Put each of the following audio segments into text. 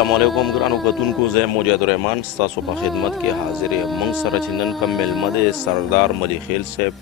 السلام علیکم ګرانو کتونکو، زه مجاهد الرحمن ستاسو په خدمت کې حاضر یم. موږ سره چې نن کوم میلمه دی سردار ملیخیل صاحب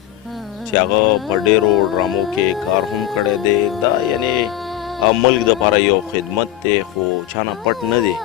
چې هغه په ډېرو ډرامو کې کار هم کړی دی. دا یعنې ملک دپاره یو خدمت دی خو چا نه پټ نه دی.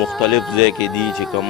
مختلف ځای کې دي چې کوم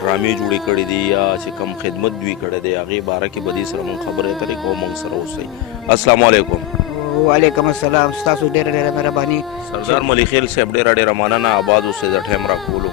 ډرامې جوړې کړي دي یا چې کوم خدمت دوی کړی دی هغې باره کې به دې سره موږ خبرې اترې کوو. موږ سره اوسئ. السلام علیکم. وعلیکم السلام. ستاسو ډېره ډېره مهرباني. سردار ملیخیل صاحب ډېره مننه آباد اوسئ د ټایم راکولو.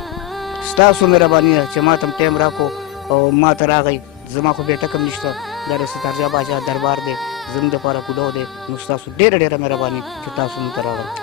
ستاسو مهرباني ده چې ما ته ټایم راکړو او ما ته راغی. زما خو بیټک هم نشته، دا د ستارجا باچا دربار دی، زموږ دپاره کودو دی. نو ستاسو ډېره ډېره مهرباني چې تاسو موږ ته راغلئ.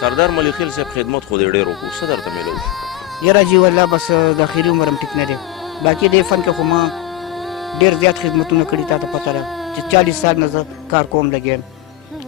سردار ملیخیل صاحب خدمت خو دې ډېر وکړو، څه درته میلو شو؟ یاره جی والله بس د اخري عمر هم ټیک نه دی. باقي دې فن کې خو ما ډېر زیات خدمتونه کړي، تا ته پته ده چې 40 سال نه زه کار کوم لګیم.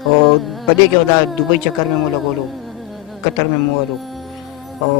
او په دې کې دا دوبۍ چکر مې مو لګولو، قطر مې مو ولو او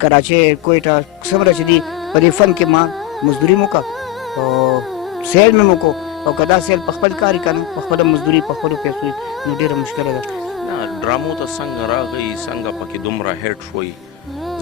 کراچۍ کویټه څومره چې دي په دې فن کې ما مزدوري مو وکړه او سیل مې مو وکړو. او که دا سیل په خپل کار یې که نه په خپله مزدوري په خپلو پیسو نو ډېره مشکله ده. نه ډرامو ته څنګه راغئ، څنګه پکې دومره هیټ شوئ؟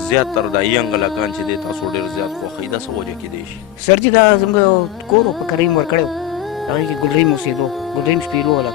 زیاتر دا ینګ هلکان چې دی تاسو ډېر زیات خوښوئ، دا څه وجه کیدی شي؟ سر جي دا زموږ کور و په کریم ورکړی و، هغې کې ګلریم اوسېدو، ګلریم شپېلو والا.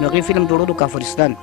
نو هغې فلم جوړولو کافرستان.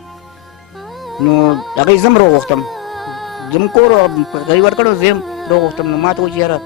نو هغې زه هم راوغوښتم، زموږ کور هغې ورکړی زه هم راوغوښتم. نو ما ته وایي چې یاره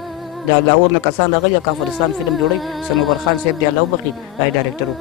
د لاهور نه کسان راغلي کافرستان فلم جوړوي. صنوبر خان صاحب دی الله وبخي هغې ډایرکټر و.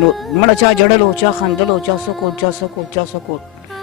نو مړه چا جړلو، چا خندلو، چا څه کول، چا څه کول، چا څه کول.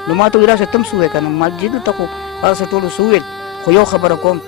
نو ما ته وایي راشه ته هم څه ووایې که نه. ما جدي ته خو هغه څه ټولو څه وویل، خو یو خبره کوم،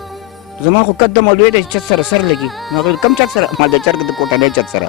زما خو قد دمه لوی دی چې چت سره سر لګي. نو هغې کوم چت سره؟ ما د چرګ د کوټنۍ چت سره.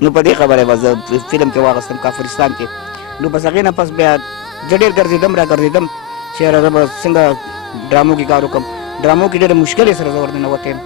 نو په دې خبره به زه فلم کې واغېستم کافرستان کې. نو بس هغې نه پس بیا زه ډېر ګرځېدم را ګرځېدم چې یاره زه به څنګه ډرامو کې کار وکړم. ډرامو کې ډېره مشکلې سره زه ورننوتم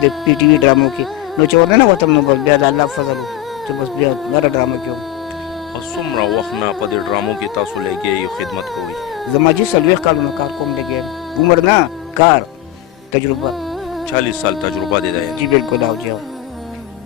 د پي ټي وي ډرامو کې. نو چې ورننوتم نو بس بیا د الله فضل و چې بس بیا هره ډرامه کې وم. څومره وخت نه په دې ډرامو کې تاسو لګیا خدمت کوئ؟ زما جي 40 کالونه کار کوم لګیا. عمر نه کار تجربه 40 سال تجربه دی. دا جی بالکل او جی.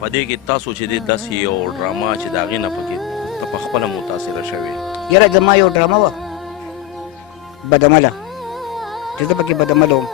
په دې کې تاسو چې دی داسې یو ډراما چې د هغې نه پکې ته پخپله متاثره شوې؟ یاره زما یو ډرامه وه بدعمله، چې زه پکې بدعمله وم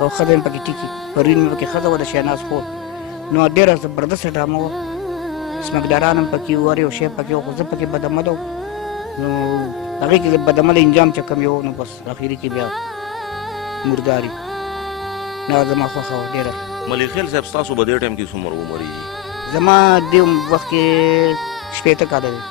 او ښځه مې پکې ټیکي، پروین مې پکې ښځه وه د شهناز خور. نو ډېره زبردسته ډرامه وه، سمکداران هم پکې وو، هر یو شی پکې و، خو زه پکې بدعمله وم. نو هغې کې بدعمله انجام چې کوم یو، نو بس اخري کې بیا مرداري. نه زما خوښه وه ډېره. ملیخیل صاحب ستاسو په دې ټایم کې څومره عمر یي؟ زما دې وخت کې 60 کاله دی.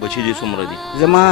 بچي دې څومره دي؟ زما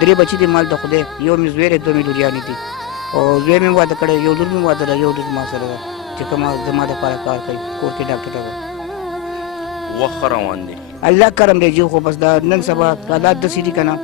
3 بچي دي مال د خدای. یو مې زوی دی، 2 مې لوریانې دي. او زوی مې واده کړی، یو لور مې واده ده، یو لور ما سره ده چې کومه زما دپاره کار کوي، کور کې ډاکټره ده. وخت ښه روان دی؟ الله کرم دی جی. خو بس دا نن سبا حالات داسې دي که نه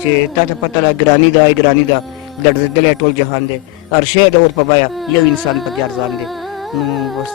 چې تا ته پته ده ګراني ده، ګراني ده، لړزېدلی ټول جهان دی. هر شی د اور په بیه، یو انسان پکې ارزان دی. نو بس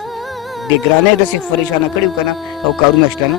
د ګرانۍ داسې پریشانه کړي وو که نه، او کارونه شته نه.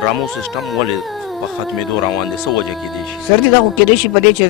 ډرامو سیسټم ولې په ختمېدو روان دی، څه وجه کیدی شي؟ سر دي دا خو کیدی شي په دې چې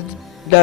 دا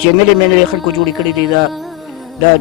چینلې مینلې خلکو جوړې کړي دي، دا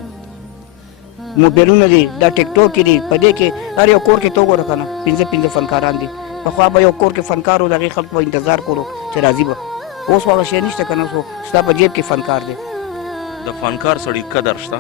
موبایلونه دي، دا ټیک ټاک دي. په دې کې هر یو کور کې ته وګوره که نه 5 فنکاران دي. پخوا به یو کور کې فنکار و، د هغې خلکو به انتظار کولو چې راځي به. اوس هغه شی نشته که نه، ستا په جیب کې فنکار دی. د فنکار سړي قدر شته؟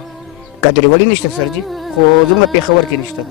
قدر ولې نشته سر جي؟ خو زموږ پېښور کې نشته،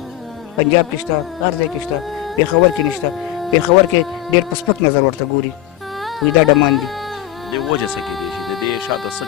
پنجاب کې شته، هر ځای کې شته، پېښور کې نشته. پېښور کې ډېر په سپک نظر ورته ګوري، وایي دا ډمان دي. دې وجه څه کیدی شي؟ د دې شاته څه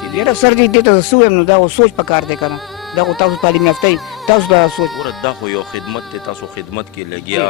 کیدی؟ یاره سر جي دې ته زه څه ووایم، نو دا خو سوچ پکار دی که نه. دا خو تاسو تعلیم یافته یئ، تاسو دا سوچ. ګوره دا خو یو خدمت دی، تاسو خدمت کې لګیا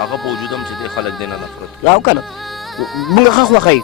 هغه په وجود هم چې دی خلک دی نه نفرت کوي. او که نه موږ ښه خوښوي،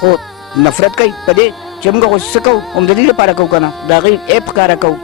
خو نفرت کوي په دې چې موږ خو څه کوو، هم د دې لپاره کوو که نه، د هغې عیب ښکاره کوو.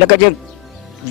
لکه چې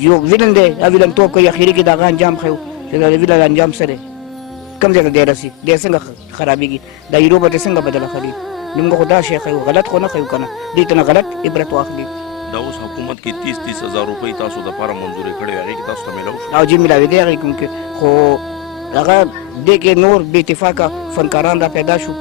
یو ویلن دی، هغه ویلنتوب کوي، اخري کې د هغه انجام ښیو چې د ویلن انجام څه دی، کوم ځای ته دی رسي، دی څنګه خرابېږي، دا هیرو به دی څنګه بدله خلي. نو موږ خو دا شی ښیو، غلط خو نه ښیو که نه، دې ته نه غلط عبرت واخلي. دا اوس حکومت کې 30 هزار روپۍ تاسو دپاره منظورې کړې وې، هغې کې تاسو ته میلاو شو؟ او جی میلاوې دی هغې کوم کې، خو هغه دې کې نور بې اتفاقه فنکاران را پیدا شو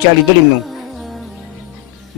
چا لیدلي نه.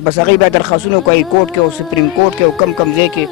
بس هغوی بیا درخواستونه وکړه کورټ کې او سپریم کورټ کې او کم ځای کې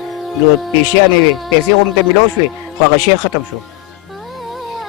پیشیانې وې، پیسې خو هم ته میلاو شوې، خو هغه شی ختم شو.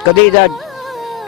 که دی دا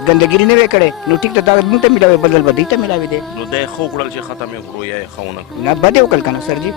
ګندګيري نه وکړي نو ټیک ته دا مونږ ته ملاوي بدل بدی ته ملاوي دي نو د خو کړل چې ختمه کړو یا خونه نه بده وکړ کنه سر جی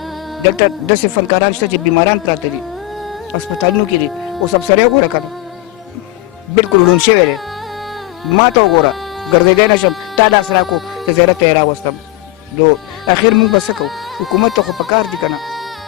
دلته د څه فنکاران شته چې بیماران پراته دي هسپتالونو کې دي او سب سره وګوره کنه بالکل ړوند شوی دی ما ته وګوره ګرځېدی نشم تا لاس راکو چې زیارت ته یې راوستم نو اخر موږ به څه کوو حکومت ته خو پکار دي کنه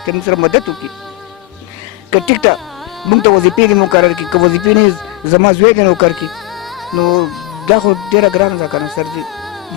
چې موږ سره مدد وکړي که ټیک ته موږ ته وظیفې دي مقرر کړي که وظیفې نه زما زوی دی نوکر کړي نو دا خو ډېره ګرانه ده کنه سر جي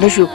نشو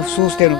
افسوس دی نو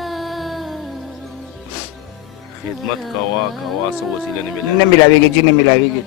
خدمت کوا څه وسیله نه ملي نه ملاویږي جی نه ملاویږي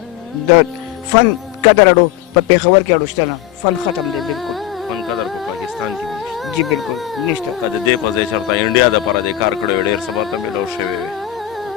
د فن قدر اړو په پېښور کې اړو شته نه فن ختم دی بالکل فن قدر په پاکستان کې نشته جی بالکل نشته که د دې په ځای چېرته انډیا دپاره د کار کړی وی ډېر څه به ته میلاو شوی وی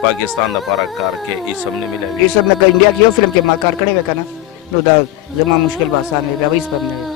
پاکستان دپاره کار کې هېڅ هم نه میلاوي یہ سب نه انډیا کې یو فلم کې ما کار کړی وی کنه نو دا زما مشکل به آسان وي بیا به هېڅ به هم نه وي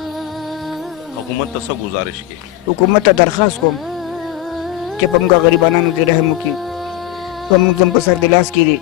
حکومت ته څه ګزارش کې حکومت ته درخواست کوم چې په موږ غریبانانو دې رحم وکړي په موږ زم په سر د لاس کې دي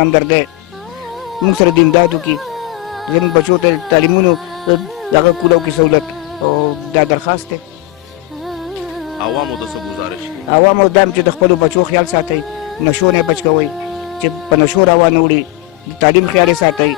نامدرد دی موږ سره د امداد وکړي زموږ بچو ته تعلیمونو دغه کولو کې سهولت او دا درخواست دی عوامو ته څه گزارش کې عوامو دا چې د خپلو بچو خیال ساتئ نشو نه بچ کوئ چې په نشو روان وړي د تعلیم خیال یې ساتئ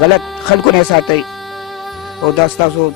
غلط خلکو نه ساتئ او دا ستاسو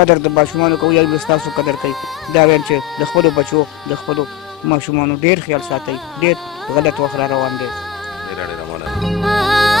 قدر د ماشومانو کوي یا ستاسو قدر کوي دا وایم چې د خپلو بچو د خپلو ماشومانو ډېر خیال ساتئ ډېر غلط وخت را روان دی ډېره ډېره مننه